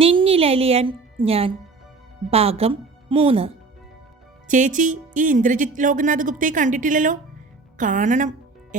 നിന്നിലലിയാൻ ഞാൻ ഭാഗം 3. ചേച്ചി, ഈ ഇന്ദ്രജിത്ത് ലോകനാഥ് ഗുപ്തയെ കണ്ടിട്ടില്ലല്ലോ? കാണണം.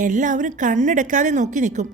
എല്ലാവരും കണ്ണെടുക്കാതെ നോക്കി നിൽക്കും.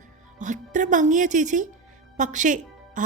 അത്ര ഭംഗിയാ ചേച്ചി. പക്ഷേ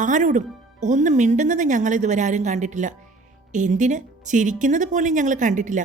ആരോടും ഒന്നും മിണ്ടുന്നത് ഞങ്ങൾ ഇതുവരെ ആരും കണ്ടിട്ടില്ല. എന്തിന് ചിരിക്കുന്നത് പോലും ഞങ്ങൾ കണ്ടിട്ടില്ല.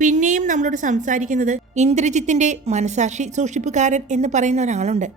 പിന്നെയും നമ്മളോട് സംസാരിക്കുന്നത് ഇന്ദ്രജിത്തിൻ്റെ മനസാക്ഷി സൂക്ഷിപ്പുകാരൻ എന്ന് പറയുന്ന ഒരാളുണ്ട്,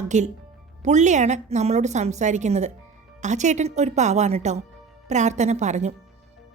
അഖിൽ. പുള്ളിയാണ് നമ്മളോട് സംസാരിക്കുന്നത്. ആ ചേട്ടൻ ഒരു പാവാണ് കേട്ടോ. പ്രാർത്ഥന പറഞ്ഞു.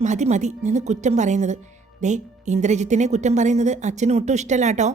മതി മതി നിന്ന് കുറ്റം പറയുന്നത്. ദേ, ഇന്ദ്രജിത്തിനെ കുറ്റം പറയുന്നത് അച്ഛന് ഒട്ടും ഇഷ്ടമല്ല കേട്ടോ,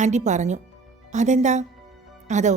ആൻറ്റി പറഞ്ഞു. അതെന്താ? അതോ,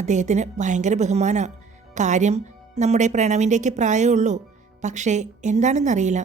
അദ്ദേഹത്തിന് ഭയങ്കര ബഹുമാനമാണ്. കാര്യം നമ്മുടെ പ്രണവിൻ്റെയൊക്കെ പ്രായമുള്ളൂ. പക്ഷേ എന്താണെന്നറിയില്ല,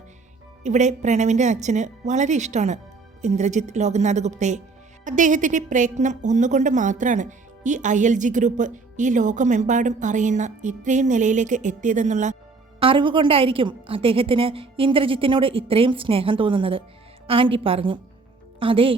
ഇവിടെ പ്രണവിൻ്റെ അച്ഛന് വളരെ ഇഷ്ടമാണ് ഇന്ദ്രജിത്ത് ലോകനാഥ് ഗുപ്തയെ. അദ്ദേഹത്തിൻ്റെ പ്രയത്നം ഒന്നുകൊണ്ട് മാത്രമാണ് ഈ ILG ഗ്രൂപ്പ് ഈ ലോകമെമ്പാടും അറിയുന്ന ഇത്രയും നിലയിലേക്ക് എത്തിയതെന്നുള്ള അറിവ് കൊണ്ടായിരിക്കും അദ്ദേഹത്തിന് ഇന്ദ്രജിത്തിനോട് ഇത്രയും സ്നേഹം തോന്നുന്നത്, ആൻറ്റി പറഞ്ഞു. അതെ,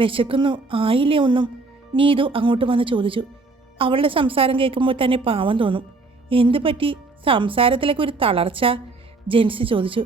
വിശക്കുന്നു, ആയില്ലേ ഒന്നും? നീതു അങ്ങോട്ട് വന്ന് ചോദിച്ചു. അവളുടെ സംസാരം കേൾക്കുമ്പോൾ തന്നെ പാവം തോന്നും. എന്തു പറ്റി? സംസാരത്തിലേക്ക് ഒരു തളർച്ച? ജെൻസി ചോദിച്ചു.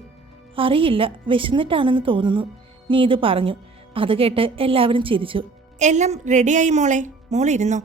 അറിയില്ല, വിശന്നിട്ടാണെന്ന് തോന്നുന്നു, നീതു പറഞ്ഞു. അത് കേട്ട് എല്ലാവരും ചിരിച്ചു. എല്ലാം റെഡിയായി മോളെ, മോളിരുന്നോ,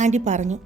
ആൻറ്റി പറഞ്ഞു.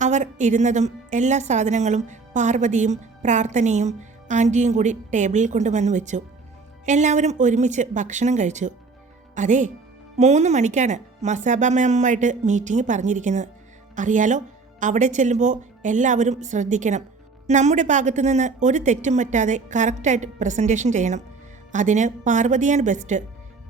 അവർ ഇരുന്നതും എല്ലാ സാധനങ്ങളും പാർവതിയും പ്രാർത്ഥനയും ആൻറ്റിയും കൂടി ടേബിളിൽ കൊണ്ടുവന്ന് വെച്ചു. എല്ലാവരും ഒരുമിച്ച് ഭക്ഷണം കഴിച്ചു. അതെ, 3 മണിക്കാണ് മസാബ മാമുമായിട്ട് മീറ്റിംഗ് പറഞ്ഞിരിക്കുന്നത്. അറിയാലോ, അവിടെ ചെല്ലുമ്പോൾ എല്ലാവരും ശ്രദ്ധിക്കണം. നമ്മുടെ ഭാഗത്തു നിന്ന് ഒരു തെറ്റും പറ്റാതെ കറക്റ്റായിട്ട് പ്രസൻറ്റേഷൻ ചെയ്യണം. അതിന് പാർവതിയാണ് ബെസ്റ്റ്.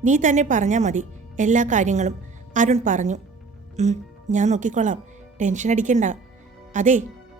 നീ തന്നെ പറഞ്ഞാൽ മതി എല്ലാ കാര്യങ്ങളും, അരുൺ പറഞ്ഞു. ഞാൻ നോക്കിക്കോളാം, ടെൻഷൻ അടിക്കണ്ട. അതെ,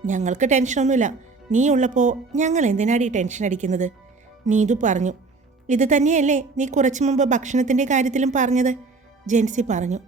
ഞങ്ങൾക്ക് ടെൻഷനൊന്നുമില്ല. നീ ഉള്ളപ്പോൾ ഞങ്ങൾ എന്തിനാടി ടെൻഷൻ അടിക്കുന്നത്, നീതു പറഞ്ഞു. ഇത് തന്നെയല്ലേ നീ കുറച്ചു മുമ്പ് ഭക്ഷണത്തിൻ്റെ കാര്യത്തിലും പറഞ്ഞത്, ജെൻസി പറഞ്ഞു.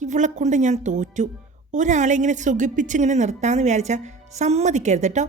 ഇവളെ കൊണ്ട് ഞാൻ തോറ്റു. ഒരാളെ ഇങ്ങനെ സുഖിപ്പിച്ചിങ്ങനെ നിർത്താമെന്ന് വിചാരിച്ചാൽ സമ്മതിക്കരുത് കേട്ടോ,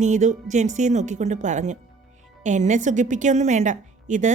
നീതു ജെൻസിയെ നോക്കിക്കൊണ്ട് പറഞ്ഞു. എന്നെ സുഖിപ്പിക്കുകയൊന്നും വേണ്ട, ഇത്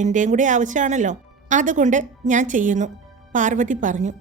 എൻ്റെയും കൂടി ആവശ്യമാണല്ലോ, അതുകൊണ്ട് ഞാൻ ചെയ്യുന്നു, പാർവതി പറഞ്ഞു.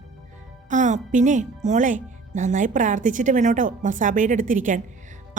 ആ പിന്നെ മോളെ, നന്നായി പ്രാർത്ഥിച്ചിട്ട് വേണം കേട്ടോ മസാബയുടെ അടുത്തിരിക്കാൻ.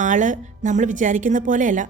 ആള് നമ്മൾ വിചാരിക്കുന്ന പോലെയല്ല.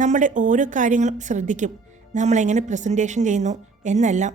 നമ്മുടെ ഓരോ കാര്യങ്ങളും ശ്രദ്ധിക്കും. നമ്മളെങ്ങനെ പ്രസൻറ്റേഷൻ ചെയ്യുന്നു എന്നെല്ലാം,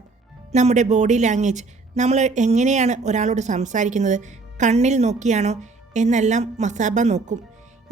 നമ്മുടെ ബോഡി ലാംഗ്വേജ്, നമ്മൾ എങ്ങനെയാണ് ഒരാളോട് സംസാരിക്കുന്നത്, കണ്ണിൽ നോക്കിയാണോ എന്നെല്ലാം മസാബ നോക്കും.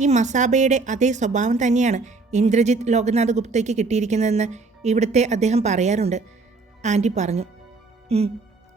ഈ മസാബയുടെ അതേ സ്വഭാവം തന്നെയാണ് ഇന്ദ്രജിത്ത് ലോകനാഥ് ഗുപ്തയ്ക്ക് കിട്ടിയിരിക്കുന്നതെന്ന് ഇവിടുത്തെ അദ്ദേഹം പറയാറുണ്ട്, ആൻറ്റി പറഞ്ഞു.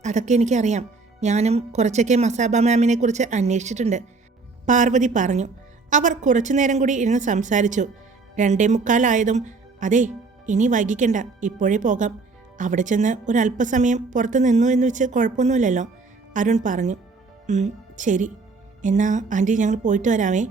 അതൊക്കെ എനിക്കറിയാം. ഞാനും കുറച്ചൊക്കെ മസാബ മാമിനെ കുറിച്ച് അന്വേഷിച്ചിട്ടുണ്ട്, പാർവതി പറഞ്ഞു. അവർ കുറച്ചു നേരം കൂടി ഇരുന്ന് സംസാരിച്ചു. 2:45 അതെ, ഇനി വൈകിക്കണ്ട, ഇപ്പോഴേ പോകാം. അവിടെ ചെന്ന് ഒരല്പസമയം പുറത്ത് നിന്നു എന്ന് വെച്ച് കുഴപ്പമൊന്നുമില്ലല്ലോ, അരുൺ പറഞ്ഞു. ശരി, എന്നാ ആൻറ്റി ഞങ്ങൾ പോയിട്ട് വരാമേ.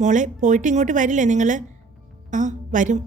മോളെ, പോയിട്ട് ഇങ്ങോട്ട് വരില്ലേ നിങ്ങൾ? ആ വരും.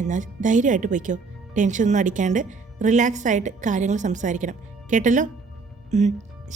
എന്നാൽ ധൈര്യമായിട്ട് പോയിക്കോ, ടെൻഷനൊന്നും അടിക്കാണ്ട് റിലാക്സ് ആയിട്ട് കാര്യങ്ങൾ സംസാരിക്കണം, കേട്ടല്ലോ?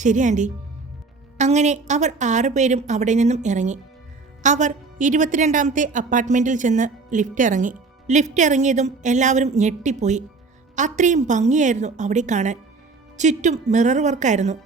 ശരി ആൻറ്റി. അങ്ങനെ അവർ 6 പേരും അവിടെ നിന്നും ഇറങ്ങി. അവർ 22ാമത്തെ അപ്പാർട്ട്മെൻറ്റിൽ ചെന്ന് ലിഫ്റ്റ് ഇറങ്ങിയതും എല്ലാവരും ഞെട്ടിപ്പോയി. അത്രയും ഭംഗിയായിരുന്നു അവിടെ കാണാൻ. ചുറ്റും മിറർ വർക്കായിരുന്നു.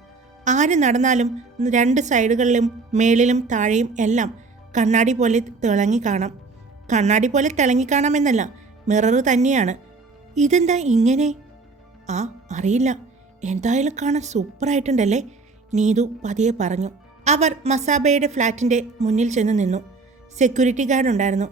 ആര് നടന്നാലും 2 സൈഡുകളിലും മേളിലും താഴെയും എല്ലാം കണ്ണാടി പോലെ തിളങ്ങി കാണാം. കണ്ണാടി പോലെ തിളങ്ങി കാണാമെന്നല്ല, മിറർ തന്നെയാണ്. ഇതെന്താ ഇങ്ങനെ? അറിയില്ല, എന്തായാലും കാണാൻ സൂപ്പറായിട്ടുണ്ടല്ലേ, നീതു പതിയെ പറഞ്ഞു. അവർ മസാബയുടെ ഫ്ലാറ്റിൻ്റെ മുന്നിൽ ചെന്ന് നിന്നു. സെക്യൂരിറ്റി ഗാർഡ് ഉണ്ടായിരുന്നു.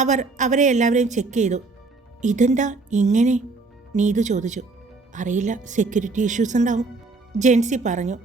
അവർ അവരെ എല്ലാവരെയും ചെക്ക് ചെയ്തു. ഇതെന്താ ഇങ്ങനെ, നീതു ചോദിച്ചു. അറിയില്ല, സെക്യൂരിറ്റി ഇഷ്യൂസ് ഉണ്ടാവും, ജെൻസി പറഞ്ഞു.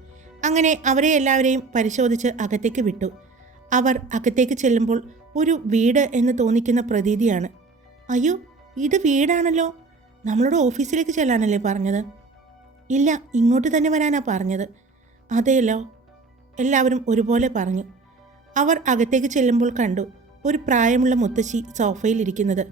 അങ്ങനെ അവരെ എല്ലാവരെയും പരിശോധിച്ച് അകത്തേക്ക് വിട്ടു. അവർ അകത്തേക്ക് ചെല്ലുമ്പോൾ ഒരു വീട് എന്ന് തോന്നിക്കുന്ന പ്രതീതിയാണ്. അയ്യോ, ഇത് വീടാണല്ലോ. നമ്മളോട് ഓഫീസിലേക്ക് ചെല്ലാനല്ലേ പറഞ്ഞത്? ഇല്ല, ഇങ്ങോട്ട് തന്നെ വരാനാണ് പറഞ്ഞത്. അതെയല്ലോ, എല്ലാവരും ഒരുപോലെ പറഞ്ഞു. അവർ അകത്തേക്ക് ചെല്ലുമ്പോൾ കണ്ടു ഒരു പ്രായമുള്ള മുത്തശ്ശി സോഫയിലിരിക്കുന്നത്.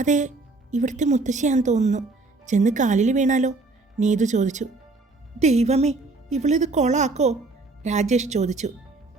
അതെ, ഇവിടുത്തെ മുത്തശ്ശിയാണെന്ന് തോന്നുന്നു. ചെന്ന് കാലിൽ വീണാലോ, നീതു ചോദിച്ചു. ദൈവമേ, ഇവളിത് കൊളാക്കോ, രാജേഷ് ചോദിച്ചു.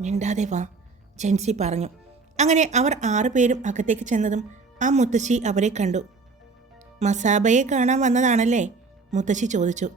മിണ്ടാതെ വാ, ജെൻസി പറഞ്ഞു. അങ്ങനെ അവർ 6 പേരും അകത്തേക്ക് ചെന്നതും ആ മുത്തശ്ശി അവരെ കണ്ടു. മസാബയെ കാണാൻ വന്നതാണല്ലേ, മുത്തശ്ശി ചോദിച്ചു.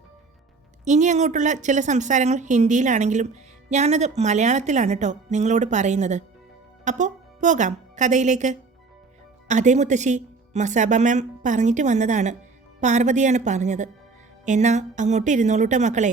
ഇനി അങ്ങോട്ടുള്ള ചില സംസാരങ്ങൾ ഹിന്ദിയിലാണെങ്കിലും ഞാനത് മലയാളത്തിലാണ് കേട്ടോ നിങ്ങളോട് പറയുന്നത്. അപ്പോൾ പോകാം, കഥയിലേക്ക്? അതേ മുത്തശ്ശി, മസാബ മാം പറഞ്ഞിട്ട് വന്നതാണ്. പാർവതിയാണ് പറഞ്ഞത്. എന്നാ അങ്ങോട്ട് ഇരുന്നോളൂട്ടോ മക്കളെ,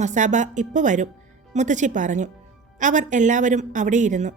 മസാബ ഇപ്പോൾ വരും, മുത്തശ്ശി പറഞ്ഞു. അവർ എല്ലാവരും അവിടെ ഇരുന്നു.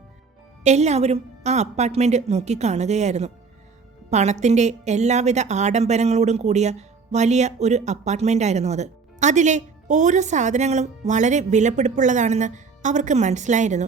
എല്ലാവരും ആ അപ്പാർട്ട്മെൻറ്റ് നോക്കിക്കാണുകയായിരുന്നു. പണത്തിൻ്റെ എല്ലാവിധ ആഡംബരങ്ങളോടും കൂടിയ വലിയ ഒരു അപ്പാർട്ട്മെൻറ്റായിരുന്നു അത്. അതിലെ ഓരോ സാധനങ്ങളും വളരെ വിലപിടിപ്പുള്ളതാണെന്ന് അവർക്ക് മനസ്സിലായിരുന്നു.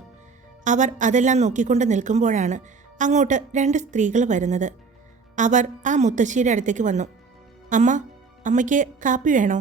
അവർ അതെല്ലാം നോക്കിക്കൊണ്ട് നിൽക്കുമ്പോഴാണ് അങ്ങോട്ട് 2 സ്ത്രീകൾ വരുന്നത്. അവർ ആ മുത്തശ്ശിയുടെ അടുത്തേക്ക് വന്നു. അമ്മയ്ക്ക് കാപ്പി വേണോ?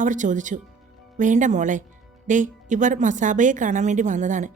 അവർ ചോദിച്ചു. വേണ്ട മോളെ, ദേ ഇവർ മസാബയെ കാണാൻ വേണ്ടി വന്നതാണ്,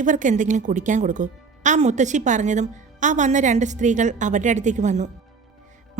ഇവർക്ക് എന്തെങ്കിലും കുടിക്കാൻ കൊടുക്കൂ. ആ മുത്തശ്ശി പറഞ്ഞതും ആ വന്ന 2 സ്ത്രീകൾ അവരുടെ അടുത്തേക്ക് വന്നു.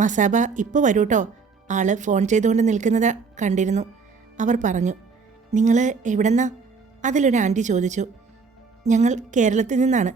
മസാബ ഇപ്പോൾ വരൂട്ടോ, ആള് ഫോൺ ചെയ്തുകൊണ്ട് നിൽക്കുന്നത് കണ്ടിരുന്നു, അവർ പറഞ്ഞു. നിങ്ങൾ എവിടെന്നാ? അതിലൊരു ആൻറ്റി ചോദിച്ചു. ഞങ്ങൾ കേരളത്തിൽ നിന്നാണ്,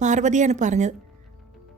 പാർവതിയാണ് പറഞ്ഞത്.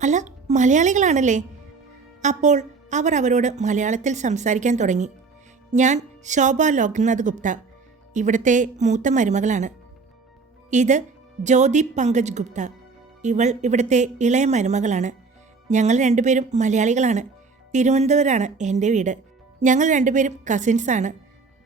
അല്ല, മലയാളികളാണല്ലേ? അപ്പോൾ അവർ അവരോട് മലയാളത്തിൽ സംസാരിക്കാൻ തുടങ്ങി. ഞാൻ ശോഭ ലോക്നാഥ് ഗുപ്ത, ഇവിടുത്തെ മൂത്ത മരുമകളാണ്. ഇത് ജ്യോതി പങ്കജ് ഗുപ്ത, ഇവൾ ഇവിടുത്തെ ഇളയ മരുമകളാണ്. ഞങ്ങൾ 2 പേരും മലയാളികളാണ്. തിരുവനന്തപുരമാണ് എൻ്റെ വീട്. ഞങ്ങൾ 2 പേരും കസിൻസാണ്,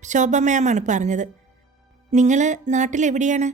ശോഭ മാമാണ് പറഞ്ഞത്. നിങ്ങൾ നാട്ടിലെവിടെയാണ്?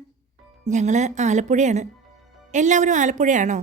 ഞങ്ങൾ ആലപ്പുഴയാണ്. എല്ലാവരും ആലപ്പുഴയാണോ?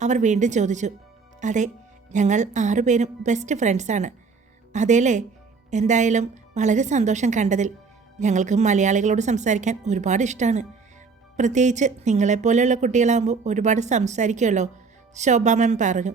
അവർ വീണ്ടും ചോദിച്ചു. അതെ, ഞങ്ങൾ 6 പേരും ബെസ്റ്റ് ഫ്രണ്ട്സാണ്. അതേലേ, എന്തായാലും വളരെ സന്തോഷം കണ്ടതിൽ. ഞങ്ങൾക്ക് മലയാളികളോട് സംസാരിക്കാൻ ഒരുപാട് ഇഷ്ടമാണ്. പ്രത്യേകിച്ച് നിങ്ങളെപ്പോലെയുള്ള കുട്ടികളാകുമ്പോൾ ഒരുപാട് സംസാരിക്കുമല്ലോ, ശോഭ മാം പറഞ്ഞു.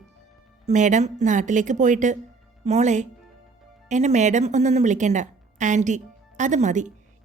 മേഡം നാട്ടിലേക്ക് പോയിട്ട്, മോളെ എന്നെ മേഡം ഒന്നൊന്നും വിളിക്കണ്ട, ആൻറ്റി അത് മതി.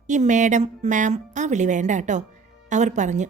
ഈ മേഡം മാം ആ വിളി വേണ്ട കേട്ടോ, അവർ പറഞ്ഞു.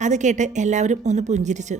അത് കേട്ട് എല്ലാവരും ഒന്ന് പുഞ്ചിരിച്ചു.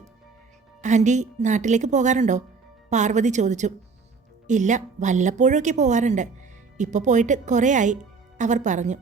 ആൻറ്റി നാട്ടിലേക്ക് പോകാറുണ്ടോ? പാർവതി ചോദിച്ചു. ഇല്ല, വല്ലപ്പോഴൊക്കെ പോകാറുണ്ട്, ഇപ്പോൾ പോയിട്ട് കുറേ ആയി, അവർ പറഞ്ഞു.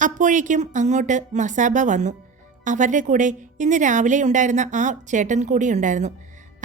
അപ്പോഴേക്കും അങ്ങോട്ട് മസാബ വന്നു. അവരുടെ കൂടെ ഇന്ന് രാവിലെ ഉണ്ടായിരുന്ന ആ ചേട്ടൻ കൂടി ഉണ്ടായിരുന്നു.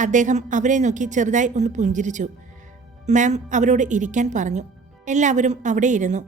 അദ്ദേഹം അവരെ നോക്കി ചെറുതായി ഒന്ന് പുഞ്ചിരിച്ചു. മാം അവരോട് ഇരിക്കാൻ പറഞ്ഞു. എല്ലാവരും അവിടെ ഇരുന്നു.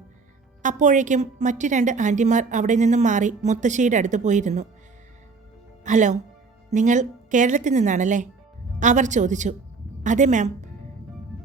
അപ്പോഴേക്കും മറ്റു 2 ആൻറ്റിമാർ അവിടെ നിന്നും മാറി മുത്തശ്ശിയുടെ അടുത്ത് പോയിരുന്നു. ഹലോ, നിങ്ങൾ കേരളത്തിൽ നിന്നാണല്ലേ? അവർ ചോദിച്ചു. അതെ മാം.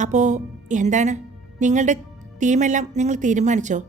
അപ്പോൾ എന്താണ്, നിങ്ങളുടെ ടീമെല്ലാം നിങ്ങൾ തീരുമാനിച്ചോ?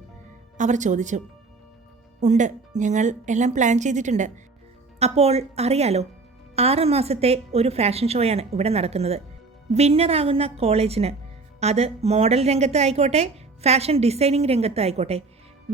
അവർ ചോദിച്ചു. ഉണ്ട്, ഞങ്ങൾ എല്ലാം പ്ലാൻ ചെയ്തിട്ടുണ്ട്. അപ്പോൾ അറിയാലോ, 6 മാസത്തെ ഒരു ഫാഷൻ ഷോയാണ് ഇവിടെ നടക്കുന്നത്. വിന്നറാകുന്ന കോളേജിന്, അത് മോഡൽ രംഗത്ത് ആയിക്കോട്ടെ ഫാഷൻ ഡിസൈനിങ് രംഗത്ത് ആയിക്കോട്ടെ,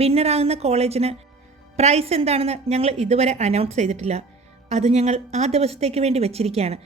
വിന്നറാകുന്ന കോളേജിന് പ്രൈസ് എന്താണെന്ന് ഞങ്ങൾ ഇതുവരെ അനൗൺസ് ചെയ്തിട്ടില്ല. അത് ഞങ്ങൾ ആ ദിവസത്തേക്ക് വേണ്ടി വെച്ചിരിക്കുകയാണ്.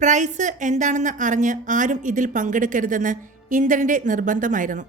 പ്രൈസ് എന്താണെന്ന് അറിഞ്ഞ് ആരും ഇതിൽ പങ്കെടുക്കരുതെന്ന് ഇന്ദ്രൻ്റെ നിർബന്ധമായിരുന്നു.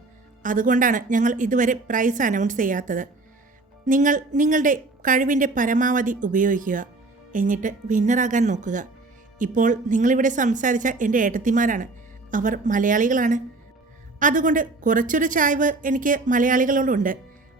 അതുകൊണ്ടാണ് ഞങ്ങൾ ഇതുവരെ പ്രൈസ് അനൗൺസ് ചെയ്യാത്തത്. നിങ്ങൾ നിങ്ങളുടെ കഴിവിൻ്റെ പരമാവധി ഉപയോഗിക്കുക, എന്നിട്ട് വിന്നറാകാൻ നോക്കുക. ഇപ്പോൾ നിങ്ങളിവിടെ സംസാരിച്ച എൻ്റെ ഏട്ടത്തിമാരാണ്, അവർ മലയാളികളാണ്. അതുകൊണ്ട് കുറച്ചൊരു ചായ്വ് എനിക്ക് മലയാളികളോടുണ്ട്,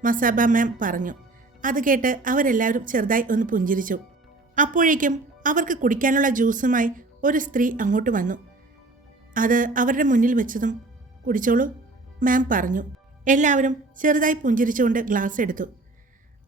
മസാബ മാം പറഞ്ഞു. അത് കേട്ട് അവരെല്ലാവരും ചെറുതായി ഒന്ന് പുഞ്ചിരിച്ചു. അപ്പോഴേക്കും അവർക്ക് കുടിക്കാനുള്ള ജ്യൂസുമായി ഒരു സ്ത്രീ അങ്ങോട്ട് വന്നു. അത് അവരുടെ മുന്നിൽ വെച്ചതും കുടിച്ചോളൂ മാം പറഞ്ഞു. എല്ലാവരും ചെറുതായി പുഞ്ചിരിച്ചുകൊണ്ട് ഗ്ലാസ് എടുത്തു.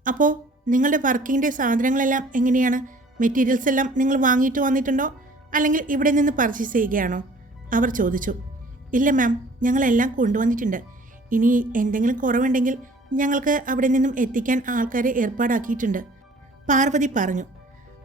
അപ്പോൾ നിങ്ങളുടെ വർക്കിങ്ങിൻ്റെ സാധനങ്ങളെല്ലാം എങ്ങനെയാണ്? മെറ്റീരിയൽസ് എല്ലാം നിങ്ങൾ വാങ്ങിയിട്ട് വന്നിട്ടുണ്ടോ, അല്ലെങ്കിൽ ഇവിടെ നിന്ന് പർച്ചേസ് ചെയ്യുകയാണോ? അവർ ചോദിച്ചു. ഇല്ല മാം, ഞങ്ങളെല്ലാം കൊണ്ടുവന്നിട്ടുണ്ട്. ഇനി എന്തെങ്കിലും കുറവുണ്ടെങ്കിൽ ഞങ്ങൾക്ക് അവിടെ നിന്നും എത്തിക്കാൻ ആൾക്കാരെ ഏർപ്പാടാക്കിയിട്ടുണ്ട്, പാർവതി പറഞ്ഞു.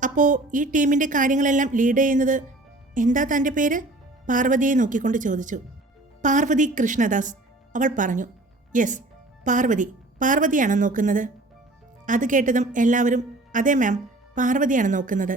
അപ്പോൾ ഈ ടീമിൻ്റെ കാര്യങ്ങളെല്ലാം ലീഡ് ചെയ്യുന്നത് എന്താ തൻ്റെ പേര്? പാർവതിയെ നോക്കിക്കൊണ്ട് ചോദിച്ചു. പാർവതി കൃഷ്ണദാസ്, അവൾ പറഞ്ഞു. യെസ്, പാർവതിയാണ് നോക്കുന്നത്. അത് കേട്ടതും എല്ലാവരും അതെ മാം, പാർവതിയാണ് നോക്കുന്നത്.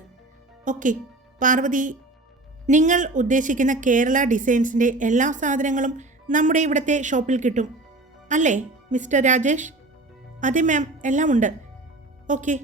ഓക്കെ പാർവതി, നിങ്ങൾ ഉദ്ദേശിക്കുന്ന കേരള ഡിസൈൻസിൻ്റെ എല്ലാ സാധനങ്ങളും നമ്മുടെ ഇവിടുത്തെ ഷോപ്പിൽ കിട്ടും അല്ലേ മിസ്റ്റർ രാജേഷ്? അതെ മാം, എല്ലാം ഉണ്ട്. ഓക്കെ,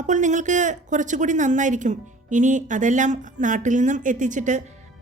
അപ്പോൾ നിങ്ങൾക്ക് കുറച്ചുകൂടി നന്നായിരിക്കും. ഇനി അതെല്ലാം നാട്ടിൽ നിന്നും എത്തിച്ചിട്ട്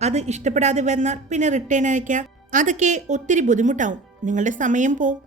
അത് ഇഷ്ടപ്പെടാതെ വന്നാൽ പിന്നെ റിട്ടേൺ അയക്കുക, അതൊക്കെ ഒത്തിരി ബുദ്ധിമുട്ടാവും, നിങ്ങളുടെ സമയം പോവും.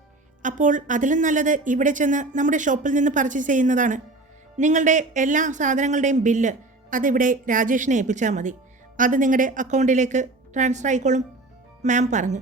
അപ്പോൾ അതിലും നല്ലത് ഇവിടെ ചെന്ന് നമ്മുടെ ഷോപ്പിൽ നിന്ന് പർച്ചേസ് ചെയ്യുന്നതാണ്. നിങ്ങളുടെ എല്ലാ സാധനങ്ങളുടെയും ബില്ല് അതിവിടെ രാജേഷിനെ ഏൽപ്പിച്ചാൽ മതി, അത് നിങ്ങളുടെ അക്കൗണ്ടിലേക്ക് ട്രാൻസ്ഫർ ആയിക്കോളും, മാം പറഞ്ഞു.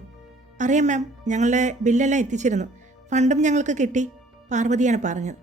അറിയാം മാം, ഞങ്ങളുടെ ബില്ലെല്ലാം എത്തിച്ചിരുന്നു, ഫണ്ടും ഞങ്ങൾക്ക് കിട്ടി, പാർവതിയാണ് പറഞ്ഞത്.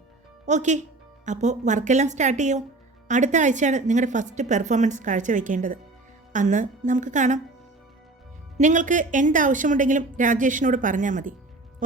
ഓക്കെ, അപ്പോൾ വർക്കെല്ലാം സ്റ്റാർട്ട് ചെയ്യുമോ? അടുത്ത ആഴ്ചയാണ് നിങ്ങളുടെ ഫസ്റ്റ് പെർഫോമൻസ് കാഴ്ചവെക്കേണ്ടത്. അന്ന് നമുക്ക് കാണാം. നിങ്ങൾക്ക് എന്താവശ്യമുണ്ടെങ്കിലും രാജേഷിനോട് പറഞ്ഞാൽ മതി.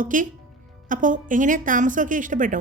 ഓക്കെ? അപ്പോൾ എങ്ങനെയാണ്, താമസമൊക്കെ ഇഷ്ടപ്പെട്ടോ?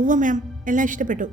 ഉവ്വ മാം, എല്ലാം ഇഷ്ടപ്പെട്ടു.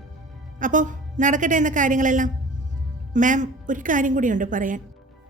അപ്പോൾ നടക്കട്ടെ എന്ന കാര്യങ്ങളെല്ലാം. മാം, ഒരു കാര്യം കൂടിയുണ്ട് പറയാൻ.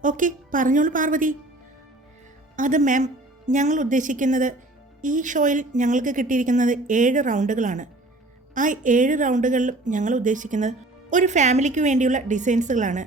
ഓക്കെ, പറഞ്ഞോളൂ പാർവതി. അത് മാം, ഞങ്ങൾ ഉദ്ദേശിക്കുന്നത് ഈ ഷോയിൽ ഞങ്ങൾക്ക് കിട്ടിയിരിക്കുന്നത് 7 റൗണ്ടുകളാണ്. ആ 7 റൗണ്ടുകളിലും ഞങ്ങൾ ഉദ്ദേശിക്കുന്നത് ഒരു ഫാമിലിക്ക് വേണ്ടിയുള്ള ഡിസൈൻസുകളാണ്.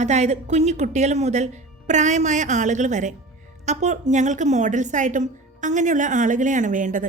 അതായത് കുഞ്ഞു കുട്ടികൾ മുതൽ പ്രായമായ ആളുകൾ വരെ. അപ്പോൾ ഞങ്ങൾക്ക് മോഡൽസായിട്ടും അങ്ങനെയുള്ള ആളുകളെയാണ് വേണ്ടത്.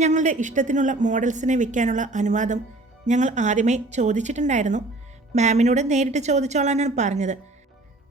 ഞങ്ങളുടെ ഇഷ്ടത്തിനുള്ള മോഡൽസിനെ വെക്കാനുള്ള അനുവാദം ഞങ്ങൾ ആദ്യമേ ചോദിച്ചിട്ടുണ്ടായിരുന്നു. മാമിനോട് നേരിട്ട് ചോദിച്ചോളാനാണ് പറഞ്ഞത്.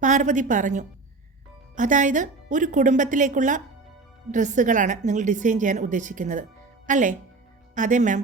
പാർവതി പറഞ്ഞു. അതായത് ഒരു കുടുംബത്തിലേക്കുള്ള ഡ്രസ്സുകളാണ് നിങ്ങൾ ഡിസൈൻ ചെയ്യാൻ ഉദ്ദേശിക്കുന്നത് അല്ലേ? അതെ മാം.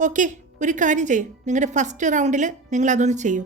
ഓക്കെ, ഒരു കാര്യം ചെയ്യും. നിങ്ങളുടെ ഫസ്റ്റ് റൗണ്ടിൽ നിങ്ങളതൊന്ന് ചെയ്യൂ.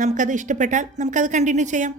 നമുക്കത് ഇഷ്ടപ്പെട്ടാൽ നമുക്കത് കണ്ടിന്യൂ ചെയ്യാം.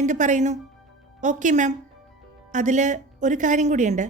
എന്ത് പറയുന്നു? Okay ma'am. അതിൽ ഒരു കാര്യം കൂടിയുണ്ട്.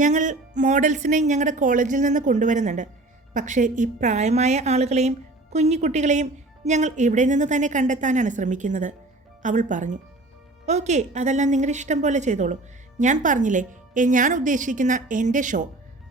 ഞങ്ങൾ മോഡൽസിനെ ഞങ്ങളുടെ കോളേജിൽ നിന്ന് കൊണ്ടുവരുന്നുണ്ട്. പക്ഷേ ഈ പ്രായമായ ആളുകളെയും കുഞ്ഞു കുട്ടികളെയും ഞങ്ങൾ ഇവിടെ നിന്ന് തന്നെ കണ്ടെത്താനാണ് ശ്രമിക്കുന്നത്, അവൾ പറഞ്ഞു. ഓക്കെ, അതെല്ലാം നിങ്ങളുടെ ഇഷ്ടം പോലെ ചെയ്തോളൂ. ഞാൻ പറഞ്ഞില്ലേ, ഞാൻ ഉദ്ദേശിക്കുന്ന എൻ്റെ ഷോ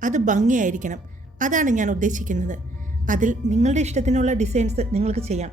അത് ഭംഗിയായിരിക്കണം. അതാണ് ഞാൻ ഉദ്ദേശിക്കുന്നത്. അതിൽ നിങ്ങളുടെ ഇഷ്ടത്തിനുള്ള ഡിസൈൻസ് നിങ്ങൾക്ക് ചെയ്യാം.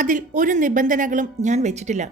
അതിൽ ഒരു നിബന്ധനകളും ഞാൻ വെച്ചിട്ടില്ല.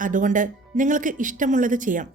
അതുകൊണ്ട് നിങ്ങൾക്ക് ഇഷ്ടമുള്ളത് ചെയ്യാം.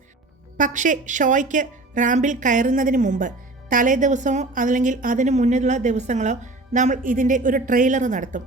പക്ഷേ ഷോയ്ക്ക് റാമ്പിൽ കയറുന്നതിന് മുമ്പ് തലേ ദിവസമോ അല്ലെങ്കിൽ അതിന് മുന്നിലുള്ള ദിവസങ്ങളോ നമ്മൾ ഇതിൻ്റെ ഒരു ട്രെയിലർ നടത്തും.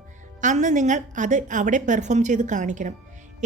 അന്ന് നിങ്ങൾ അത് അവിടെ പെർഫോം ചെയ്ത് കാണിക്കണം.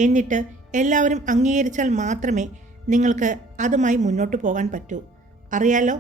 എന്നിട്ട് എല്ലാവരും അംഗീകരിച്ചാൽ മാത്രമേ നിങ്ങൾക്ക് അതുമായി മുന്നോട്ട് പോകാൻ പറ്റൂ. അറിയാലോ?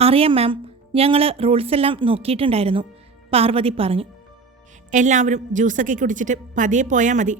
അറിയാം മാം, ഞങ്ങൾ റൂൾസ് എല്ലാം നോക്കിയിട്ടുണ്ടായിരുന്നു, പാർവതി പറഞ്ഞു. എല്ലാവരും ജ്യൂസൊക്കെ കുടിച്ചിട്ട് പതിയെ പോയാൽ മതി.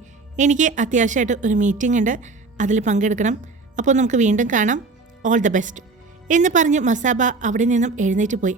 എനിക്ക് അത്യാവശ്യമായിട്ട് ഒരു മീറ്റിംഗ് ഉണ്ട്, അതിൽ പങ്കെടുക്കണം. അപ്പോൾ നമുക്ക് വീണ്ടും കാണാം. ഓൾ ദ ബെസ്റ്റ് എന്ന് പറഞ്ഞ് മസാബ അവിടെ നിന്നും എഴുന്നേറ്റ് പോയി.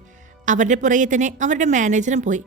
അവരുടെ പുറകെ തന്നെ അവരുടെ മാനേജറും പോയി.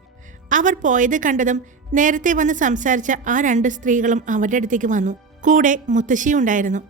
അവർ പോയത് കണ്ടതും നേരത്തെ വന്ന് സംസാരിച്ച ആ 2 സ്ത്രീകളും അവരുടെ അടുത്തേക്ക് വന്നു. കൂടെ മുത്തശ്ശിയും ഉണ്ടായിരുന്നു.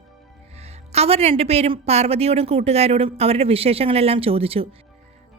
അവർ 2 പേരും പാർവതിയോടും കൂട്ടുകാരോടും അവരുടെ വിശേഷങ്ങളെല്ലാം ചോദിച്ചു.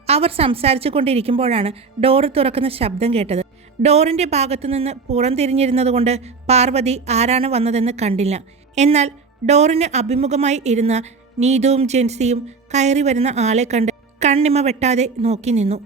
അവർ സംസാരിച്ചു കൊണ്ടിരിക്കുമ്പോഴാണ് ഡോറ് തുറക്കുന്ന ശബ്ദം കേട്ടത്. ഡോറിൻ്റെ ഭാഗത്തു നിന്ന് പുറംതിരിഞ്ഞിരുന്നതുകൊണ്ട് പാർവതി ആരാണ് വന്നതെന്ന് കണ്ടില്ല. എന്നാൽ ഡോറിന് അഭിമുഖമായി ഇരുന്ന നീതുവും ജെൻസിയും കയറി വരുന്ന ആളെ കണ്ട് കണ്ണിമ വെട്ടാതെ നോക്കി നിന്നു.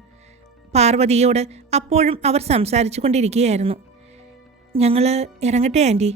പാർവതിയോട് അപ്പോഴും അവർ സംസാരിച്ചു കൊണ്ടിരിക്കുകയായിരുന്നു. ഞങ്ങൾ ഇറങ്ങട്ടെ ആൻറ്റി?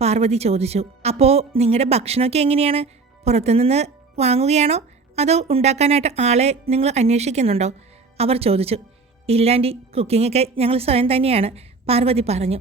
പാർവതി ചോദിച്ചു. അപ്പോൾ നിങ്ങളുടെ ഭക്ഷണമൊക്കെ എങ്ങനെയാണ്? പുറത്തുനിന്ന് വാങ്ങുകയാണോ അതോ ഉണ്ടാക്കാനായിട്ട് ആളെ നിങ്ങൾ അന്വേഷിക്കുന്നുണ്ടോ? അവർ ചോദിച്ചു. ഇല്ലാൻറ്റി, കുക്കിങ്ങൊക്കെ ഞങ്ങൾ സ്വയം തന്നെയാണ്, പാർവതി പറഞ്ഞു.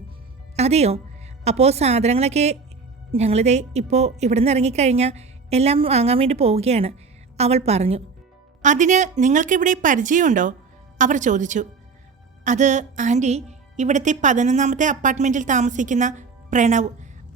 അതെയോ? അപ്പോൾ സാധനങ്ങളൊക്കെ ഞങ്ങളിതേ ഇപ്പോൾ ഇവിടെ നിന്ന് ഇറങ്ങിക്കഴിഞ്ഞാൽ എല്ലാം വാങ്ങാൻ വേണ്ടി പോവുകയാണ്, അവൾ പറഞ്ഞു. അതിന് നിങ്ങൾക്കിവിടെ പരിചയമുണ്ടോ? അവർ ചോദിച്ചു. അത് ആൻറ്റി, ഇവിടുത്തെ 11ാമത്തെ അപ്പാർട്ട്മെൻറ്റിൽ താമസിക്കുന്ന പ്രണവ്,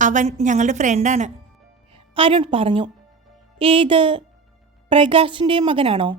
അവൻ ഞങ്ങളുടെ ഫ്രണ്ടാണ്, അരുൺ പറഞ്ഞു. ഏത്, പ്രകാശിൻ്റെ മകനാണോ?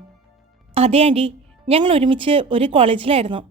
അതെ ആൻറ്റി, ഞങ്ങൾ ഒരുമിച്ച് ഒരു കോളേജിലായിരുന്നു.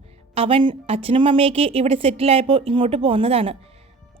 അവൻ അച്ഛനും അമ്മയൊക്കെ ഇവിടെ സെറ്റിലായപ്പോൾ ഇങ്ങോട്ട് പോകുന്നതാണ്,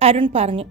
അരുൺ പറഞ്ഞു.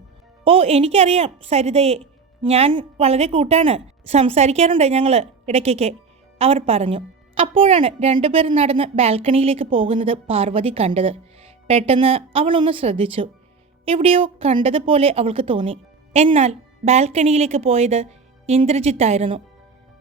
ഓ, എനിക്കറിയാം സരിതയെ, ഞാൻ വളരെ കൂട്ടാണ്, സംസാരിക്കാറുണ്ട് ഞങ്ങൾ ഇടയ്ക്കൊക്കെ, അവർ പറഞ്ഞു. അപ്പോഴാണ് 2 പേർ നടന്ന് ബാൽക്കണിയിലേക്ക് പോകുന്നത് പാർവതി കണ്ടത്. പെട്ടെന്ന് അവളൊന്ന് ശ്രദ്ധിച്ചു. എവിടെയോ കണ്ടതുപോലെ അവൾക്ക് തോന്നി. എന്നാൽ ബാൽക്കണിയിലേക്ക് പോയത് ഇന്ദ്രജിത്തായിരുന്നു.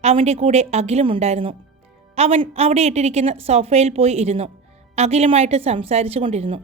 അവൻ്റെ കൂടെ അഖിലുമുണ്ടായിരുന്നു. അവൻ അവിടെ ഇട്ടിരിക്കുന്ന സോഫയിൽ പോയി ഇരുന്നു. അഖിലുമായിട്ട് സംസാരിച്ചു കൊണ്ടിരുന്നു.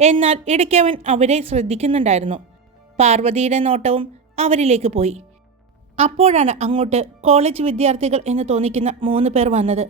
എന്നാൽ ഇടയ്ക്ക് അവൻ അവരെ ശ്രദ്ധിക്കുന്നുണ്ടായിരുന്നു. പാർവതിയുടെ നോട്ടവും അവരിലേക്ക് പോയി. അപ്പോഴാണ് അങ്ങോട്ട് കോളേജ് വിദ്യാർത്ഥികൾ എന്ന് തോന്നിക്കുന്ന 3 പേർ വന്നത്.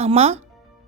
അമ്മ,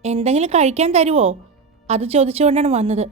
എന്തെങ്കിലും കഴിക്കാൻ തരുമോ? അത് ചോദിച്ചുകൊണ്ടാണ് വന്നത്.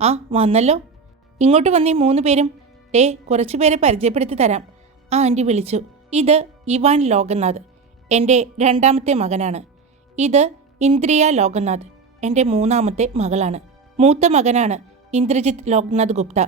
ആ, വന്നല്ലോ. ഇങ്ങോട്ട് വന്നേ 3 പേരും. കുറച്ചു പേരെ പരിചയപ്പെടുത്തി തരാം, ആ ആൻറ്റി വിളിച്ചു. ഇത് ഇവാൻ ലോകനാഥ്, എൻ്റെ 2ാമത്തെ മകനാണ്. ഇത് ഇന്ദ്രിയ ലോകനാഥ്, എൻ്റെ 3ാമത്തെ മകളാണ്. മൂത്ത മകനാണ് ഇന്ദ്രജിത്ത് ലോകനാഥ് ഗുപ്ത.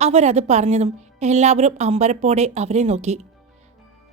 അവരത് പറഞ്ഞതും എല്ലാവരും അമ്പരപ്പോടെ അവരെ നോക്കി.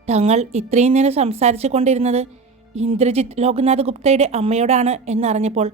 തങ്ങൾ ഇത്രയും നേരം സംസാരിച്ചു കൊണ്ടിരുന്നത് ഇന്ദ്രജിത്ത് ലോകനാഥ് ഗുപ്തയുടെ അമ്മയോടാണ് എന്നറിഞ്ഞപ്പോൾ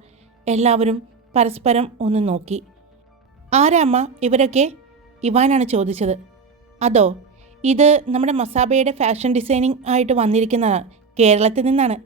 എല്ലാവരും പരസ്പരം ഒന്ന് നോക്കി. ആരാ അമ്മ ഇവരൊക്കെ? ഇവാനാണ് ചോദിച്ചത്. അതോ, ഇത് നമ്മുടെ മസാബയുടെ ഫാഷൻ ഡിസൈനിങ് ആയിട്ട് വന്നിരിക്കുന്നതാണ്, കേരളത്തിൽ നിന്നാണ്.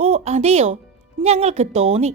ഓ അതെയോ, ഞങ്ങൾക്ക് തോന്നി.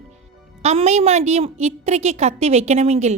അമ്മയും ആൻറ്റിയും ഇത്രയ്ക്ക് കത്തി വെക്കണമെങ്കിൽ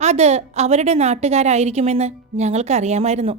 അത് അവരുടെ നാട്ടുകാരായിരിക്കുമെന്ന് ഞങ്ങൾക്കറിയാമായിരുന്നു.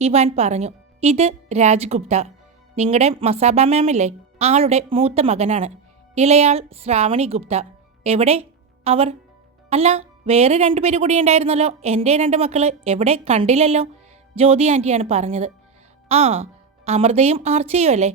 ഇവാൻ പറഞ്ഞു. ഇത് രാജ്ഗുപ്ത, നിങ്ങളുടെ മസാബ മാമില്ലേ, ആളുടെ മൂത്ത മകനാണ്. ഇളയാൾ ശ്രാവണി ഗുപ്ത. എവിടെ അവർ? അല്ല, വേറെ 2 പേര് കൂടി ഉണ്ടായിരുന്നല്ലോ. എൻ്റെ 2 മക്കൾ എവിടെ? കണ്ടില്ലല്ലോ. ജ്യോതി ആൻറ്റിയാണ് പറഞ്ഞത്. ആ, അമൃതയും ആർച്ചയും അല്ലേ?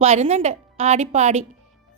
വരുന്നുണ്ട്, ആടിപ്പാടി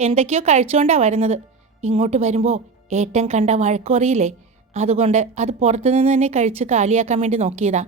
എന്തൊക്കെയോ കഴിച്ചുകൊണ്ടാണ് വരുന്നത്. ഇങ്ങോട്ട് വരുമ്പോൾ ഏട്ടൻ കണ്ട വഴക്കുറിയില്ലേ, അതുകൊണ്ട് അത് പുറത്തുനിന്ന് തന്നെ കഴിച്ച് കാലിയാക്കാൻ വേണ്ടി നോക്കിയതാ,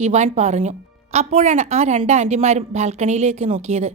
ഇവാൻ പറഞ്ഞു. അപ്പോഴാണ് ആ 2 ആൻറ്റിമാരും ബാൽക്കണിയിലേക്ക് നോക്കിയത്.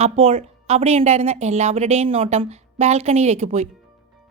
അപ്പോൾ അവിടെയുണ്ടായിരുന്ന എല്ലാവരുടെയും നോട്ടം ബാൽക്കണിയിലേക്ക് പോയി.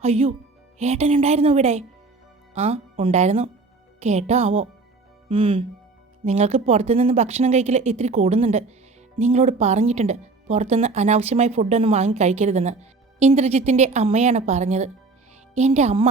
അയ്യോ, ഏട്ടനുണ്ടായിരുന്നു ഇവിടെ? ആ, ഉണ്ടായിരുന്നു. കേട്ടോ ആവോ? നിങ്ങൾക്ക് പുറത്തുനിന്ന് ഭക്ഷണം കഴിക്കൽ ഇത്തിരി കൂടുന്നുണ്ട്. നിങ്ങളോട് പറഞ്ഞിട്ടുണ്ട് പുറത്തുനിന്ന് അനാവശ്യമായി ഫുഡൊന്നും വാങ്ങി കഴിക്കരുതെന്ന്. ഇന്ദ്രജിത്തിൻ്റെ അമ്മയാണ് പറഞ്ഞത്. എൻ്റെ അമ്മ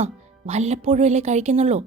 വല്ലപ്പോഴും അല്ലേ കഴിക്കുന്നുള്ളൂ.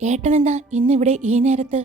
ഏട്ടനെന്താ ഇന്നിവിടെ ഈ നേരത്ത്?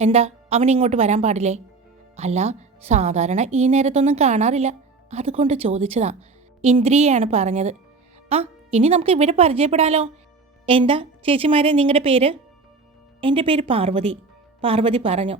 എന്താ, അവനിങ്ങോട്ട് വരാൻ പാടില്ലേ? അല്ല, സാധാരണ ഈ നേരത്തൊന്നും കാണാറില്ല, അതുകൊണ്ട് ചോദിച്ചതാ. ഇന്ദ്രിയയാണ് പറഞ്ഞത്. ആ, ഇനി നമുക്ക് ഇവിടെ പരിചയപ്പെടാലോ. എന്താ ചേച്ചിമാരെ നിങ്ങളുടെ പേര്? എൻ്റെ പേര് പാർവതി. പാർവതി പറഞ്ഞു.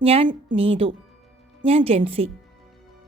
ഞാൻ നീതു. ഞാൻ ജെൻസി.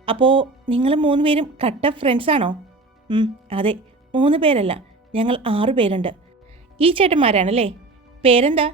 അപ്പോൾ നിങ്ങൾ 3 പേരും കട്ട ഫ്രണ്ട്സാണോ? അതെ, 3 പേരല്ല, ഞങ്ങൾ 6 പേരുണ്ട്. ഈ ചേട്ടന്മാരാണല്ലേ? പേരെന്താ?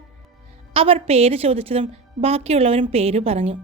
അവർ പേര് ചോദിച്ചതും ബാക്കിയുള്ളവരും പേര് പറഞ്ഞു.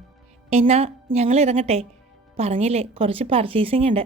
എന്നാ ഞങ്ങൾ ഇറങ്ങട്ടെ, പറഞ്ഞില്ലേ കുറച്ച് പർച്ചേസിങ് ഉണ്ട്.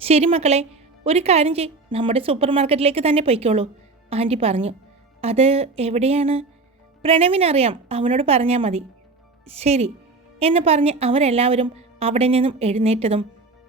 ശരി മക്കളെ, ഒരു കാര്യം ചെയ്യ്, നമ്മുടെ സൂപ്പർ മാർക്കറ്റിലേക്ക് തന്നെ പോയിക്കോളൂ, ആൻറ്റി പറഞ്ഞു. അത് എവിടെയാണ്? പ്രണവിനറിയാം, അവനോട് പറഞ്ഞാൽ മതി. ശരി എന്ന് പറഞ്ഞ് അവരെല്ലാവരും അവിടെ നിന്നും എഴുന്നേറ്റതും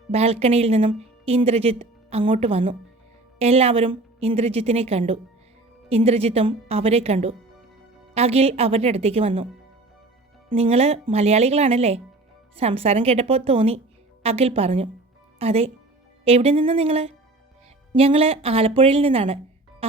ബാൽക്കണിയിൽ നിന്നും ഇന്ദ്രജിത്ത് അങ്ങോട്ട് വന്നു. എല്ലാവരും ഇന്ദ്രജിത്തിനെ കണ്ടു. ഇന്ദ്രജിത്തും അവരെ കണ്ടു. അഖിൽ അവരുടെ അടുത്തേക്ക് വന്നു. നിങ്ങൾ മലയാളികളാണല്ലേ? സംസാരം കേട്ടപ്പോൾ തോന്നി, അഖിൽ പറഞ്ഞു. അതെ. എവിടെ നിന്ന് നിങ്ങൾ? ഞങ്ങൾ ആലപ്പുഴയിൽ നിന്നാണ്,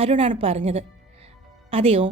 അരുണാണ് പറഞ്ഞത്. അതെയോ,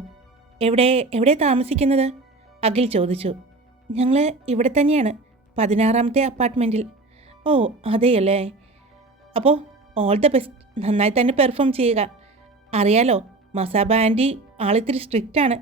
എവിടെ താമസിക്കുന്നത്? അഖിൽ ചോദിച്ചു. ഞങ്ങൾ ഇവിടെ തന്നെയാണ്, 16ാമത്തെ അപ്പാർട്ട്മെൻറ്റിൽ. ഓ അതെയല്ലേ. അപ്പോൾ ഓൾ ദ ബെസ്റ്റ്, നന്നായി തന്നെ പെർഫോം ചെയ്യുക. അറിയാലോ, മസാബ ആൻറ്റി ആളിത്തിരി സ്ട്രിക്റ്റാണ്,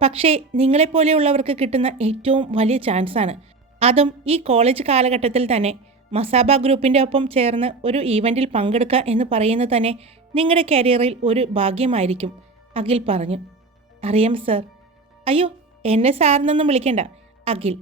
പക്ഷേ നിങ്ങളെപ്പോലെയുള്ളവർക്ക് കിട്ടുന്ന ഏറ്റവും വലിയ ചാൻസാണ്. അതും ഈ കോളേജ് കാലഘട്ടത്തിൽ തന്നെ മസാബ ഗ്രൂപ്പിൻ്റെ ഒപ്പം ചേർന്ന് ഒരു ഈവൻറ്റിൽ പങ്കെടുക്കുക എന്ന് പറയുന്നത് തന്നെ നിങ്ങളുടെ കരിയറിൽ ഒരു ഭാഗ്യമായിരിക്കും, അഖിൽ പറഞ്ഞു. അറിയാം സർ. അയ്യോ, എന്നെ സാറിനൊന്നും വിളിക്കണ്ട, അഖിൽ.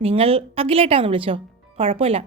നിങ്ങൾ അഖിലേട്ടാന്ന് വിളിച്ചോ, കുഴപ്പമില്ല,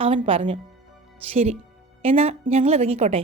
അവൻ പറഞ്ഞു. ശരി, എന്നാൽ ഞങ്ങൾ ഇറങ്ങിക്കോട്ടെ.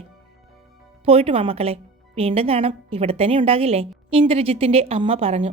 പോയിട്ട് വാ മക്കളെ, വീണ്ടും കാണാം, ഇവിടെ തന്നെ ഉണ്ടാകില്ലേ, ഇന്ദ്രജിത്തിൻ്റെ അമ്മ പറഞ്ഞു.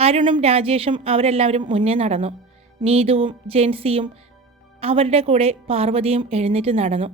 അരുണും രാജേഷും അവരെല്ലാവരും മുന്നേ നടന്നു. നീതുവും ജെൻസിയും അവരുടെ കൂടെ പാർവതിയും എഴുന്നേറ്റ് നടന്നു.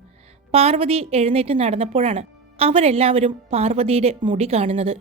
പാർവതി എഴുന്നേറ്റ് നടന്നപ്പോഴാണ് അവരെല്ലാവരും പാർവതിയുടെ മുടി കാണുന്നത്.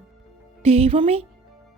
ദൈവമേ,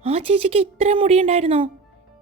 ആ ചേച്ചിക്ക് ഇത്ര മുടിയുണ്ടായിരുന്നോ?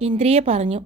ഇന്ദ്രിയ പറഞ്ഞു.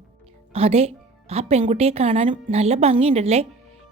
അതെ, ആ പെൺകുട്ടിയെ കാണാനും നല്ല ഭംഗിയുണ്ടല്ലേ,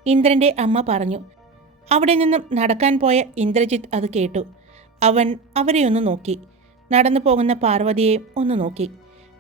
ഇന്ദ്രൻ്റെ അമ്മ പറഞ്ഞു. അവിടെ നിന്നും നടക്കാൻ പോയ ഇന്ദ്രജിത്ത് അത് കേട്ടു. അവൻ അവരെ ഒന്ന് നോക്കി, നടന്നു പോകുന്ന പാർവതിയെ ഒന്ന് നോക്കി,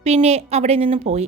പിന്നെ അവിടെ നിന്നും പോയി.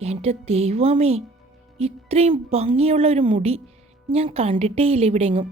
എൻ്റെ ദൈവമേ, ഇത്രയും ഭംഗിയുള്ള ഒരു മുടി ഞാൻ കണ്ടിട്ടേയില്ല ഇവിടെയെങ്ങും.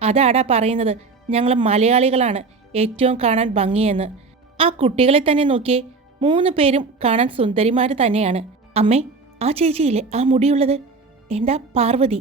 അതാടാ പറയുന്നത്, ഞങ്ങൾ മലയാളികളാണ് ഏറ്റവും കാണാൻ ഭംഗിയെന്ന്. ആ കുട്ടികളെ തന്നെ നോക്കിയേ, 3 പേരും കാണാൻ സുന്ദരിമാർ തന്നെയാണ്. അമ്മേ, ആ ചേച്ചിയില്ലേ ആ മുടിയുള്ളത്? എന്താ പാർവതി,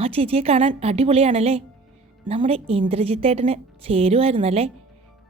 ആ ചേച്ചിയെ കാണാൻ അടിപൊളിയാണല്ലേ, നമ്മുടെ ഇന്ദ്രജിത്തേട്ടന് ചേരുമായിരുന്നല്ലേ,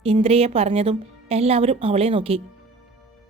ഇന്ദ്രിയ പറഞ്ഞതും എല്ലാവരും അവളെ നോക്കി.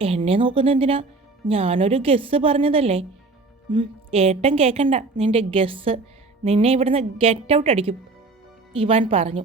എന്നെ നോക്കുന്നതെന്തിനാ? ഞാനൊരു ഗസ്സ് പറഞ്ഞതല്ലേ. ഏട്ടൻ കേൾക്കണ്ട നിൻ്റെ ഗസ്സ്, നിന്നെ ഇവിടുന്ന് ഗെറ്റ് ഔട്ട് അടിക്കും, ഇവാൻ പറഞ്ഞു.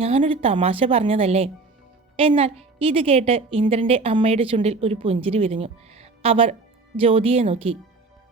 ഞാനൊരു തമാശ പറഞ്ഞതല്ലേ. എന്നാൽ ഇത് കേട്ട് ഇന്ദ്രൻ്റെ അമ്മയുടെ ചുണ്ടിൽ ഒരു പുഞ്ചിരി വിരിഞ്ഞു. അവർ ജ്യോതിയെ നോക്കി.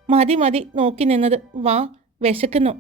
മതി മതി നോക്കി നിന്നത്, വാ, വിശക്കുന്നു.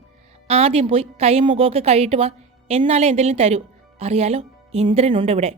ആദ്യം പോയി കൈയും മുഖമൊക്കെ കഴിയിട്ട് വാ, എന്നാലേ എന്തെങ്കിലും തരൂ. അറിയാലോ, ഇന്ദ്രനുണ്ട് ഇവിടെ,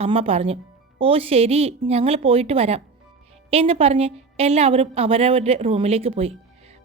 അമ്മ പറഞ്ഞു. ഓ ശരി, ഞങ്ങൾ പോയിട്ട് വരാം എന്ന് പറഞ്ഞ് എല്ലാവരും അവരവരുടെ റൂമിലേക്ക് പോയി.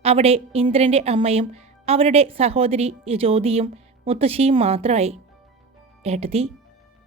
അവിടെ ഇന്ദ്രൻ്റെ അമ്മയും അവരുടെ സഹോദരി ജ്യോതിയും മുത്തശ്ശിയും മാത്രമായി. ഏട്ടത്തി,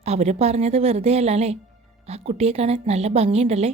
അവർ പറഞ്ഞത് വെറുതെ അല്ലേ, ആ കുട്ടിയെ കാണാൻ നല്ല ഭംഗിയുണ്ടല്ലേ,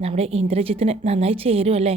നമ്മുടെ ഇന്ദ്രജിത്തിന് നന്നായി ചേരുമല്ലേ.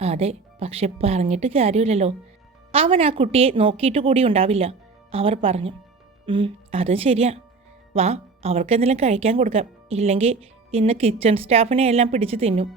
അതെ, പക്ഷെ പറഞ്ഞിട്ട് കാര്യമില്ലല്ലോ, അവൻ ആ കുട്ടിയെ നോക്കിയിട്ട് കൂടി ഉണ്ടാവില്ല. അവർ പറഞ്ഞു. അതും ശരിയാ. വാ, അവർക്കെന്തെങ്കിലും കഴിക്കാൻ കൊടുക്കാം. ഇല്ലെങ്കിൽ ഇന്ന് കിച്ചൺ സ്റ്റാഫിനെ എല്ലാം പിടിച്ച് തിന്നും.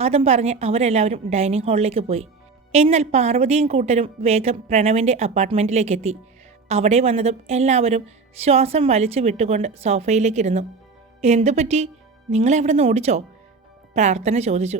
അതും പറഞ്ഞ് അവരെല്ലാവരും ഡൈനിങ് ഹാളിലേക്ക് പോയി. എന്നാൽ പാർവതിയും കൂട്ടരും വേഗം പ്രണവിൻ്റെ അപ്പാർട്ട്മെൻറ്റിലേക്ക് എത്തി. അവിടെ വന്നതും എല്ലാവരും ശ്വാസം വലിച്ചു വിട്ടുകൊണ്ട് സോഫയിലേക്കിരുന്നു. എന്തു പറ്റി? നിങ്ങളെവിടെ നിന്ന് ഓടിച്ചോ? പ്രാർത്ഥന ചോദിച്ചു.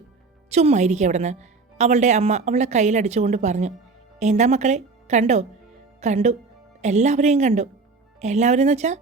ചുമ്മായിരിക്കും അവിടെ നിന്ന്, അവളുടെ അമ്മ അവളെ കയ്യിലടിച്ചുകൊണ്ട് പറഞ്ഞു. എന്താ മക്കളെ, കണ്ടോ? കണ്ടു, എല്ലാവരെയും കണ്ടു. എല്ലാവരും എന്ന് വെച്ചാൽ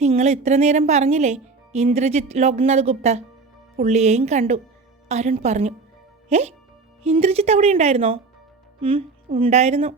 നിങ്ങൾ ഇത്ര നേരം പറഞ്ഞില്ലേ, ഇന്ദ്രജിത്ത് ലോക്നാഥ് ഗുപ്ത, പുള്ളിയെയും കണ്ടു, അരുൺ പറഞ്ഞു. ഇന്ദ്രജിത്ത് അവിടെ ഉണ്ടായിരുന്നോ? ഉണ്ടായിരുന്നു.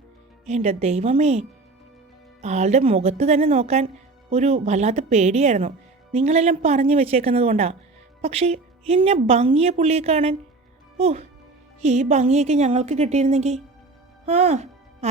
എൻ്റെ ദൈവമേ, ആളുടെ മുഖത്ത് തന്നെ നോക്കാൻ ഒരു വല്ലാത്ത പേടിയായിരുന്നു. നിങ്ങളെല്ലാം പറഞ്ഞു വെച്ചേക്കുന്നത് കൊണ്ടാണ്. പക്ഷേ എന്നെ ഭംഗിയ പുള്ളിയെ കാണാൻ, ഈ ഭംഗിയൊക്കെ ഞങ്ങൾക്ക് കിട്ടിയിരുന്നെങ്കിൽ.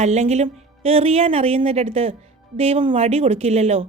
അല്ലെങ്കിലും എറിയാൻ അറിയുന്നതിൻ്റെ അടുത്ത് ദൈവം വടി കൊടുക്കില്ലല്ലോ,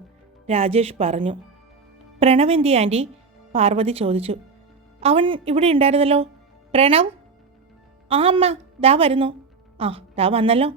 രാജേഷ് പറഞ്ഞു. പ്രണവ് ആൻറ്റി? പാർവതി ചോദിച്ചു. അവൻ ഇവിടെ ഉണ്ടായിരുന്നല്ലോ. പ്രണവ്? അമ്മ, ദാ വരുന്നു. ദാ വന്നല്ലോ.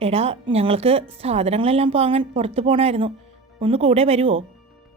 എടാ, ഞങ്ങൾക്ക് സാധനങ്ങളെല്ലാം വാങ്ങാൻ പുറത്തു പോകണമായിരുന്നു. ഒന്ന് കൂടെ വരുമോ?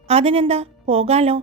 അതിനെന്താ, പോകാമല്ലോ.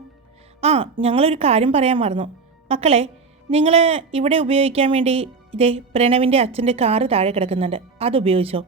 ഞങ്ങളൊരു കാര്യം പറയാൻ മറന്നു. മക്കളെ, നിങ്ങൾ ഇവിടെ ഉപയോഗിക്കാൻ വേണ്ടി ഇതേ പ്രണവിൻ്റെ അച്ഛൻ്റെ കാറ് താഴെ കിടക്കുന്നുണ്ട്. അത് ഉപയോഗിച്ചോ.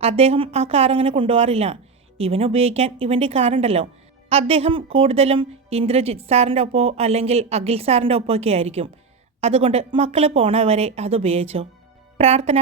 അദ്ദേഹം ആ കാർ അങ്ങനെ കൊണ്ടുപോകാറില്ല. ഇവനുപയോഗിക്കാൻ ഇവൻ്റെ കാറുണ്ടല്ലോ. അദ്ദേഹം കൂടുതലും ഇന്ദ്രജിത്ത് സാറിൻ്റെ ഒപ്പോ അല്ലെങ്കിൽ അഖിൽ സാറിൻ്റെ ഒപ്പമൊക്കെ ആയിരിക്കും. അതുകൊണ്ട് മക്കൾ പോണവരെ അത് ഉപയോഗിച്ചോ. പ്രാർത്ഥന,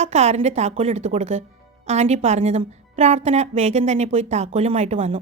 ആ കാറിൻ്റെ താക്കോൽ എടുത്തു കൊടുക്ക്. ആൻറ്റി പറഞ്ഞതും പ്രാർത്ഥന വേഗം തന്നെ പോയി താക്കോലുമായിട്ട് വന്നു.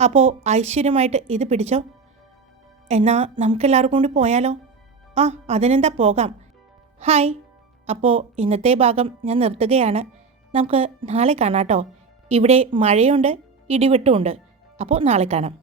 അപ്പോൾ ഐശ്വര്യമായിട്ട് ഇത് പിടിച്ചോ. എന്നാൽ നമുക്കെല്ലാവർക്കും കൂടി പോയാലോ? അതിനെന്താ, പോകാം. ഹായ്. അപ്പോൾ ഇന്നത്തെ ഭാഗം ഞാൻ നിർത്തുകയാണ്. നമുക്ക് നാളെ കാണാം കേട്ടോ. ഇവിടെ മഴയുണ്ട്, ഇടിവെട്ടുമുണ്ട്. അപ്പോൾ നാളെ കാണാം.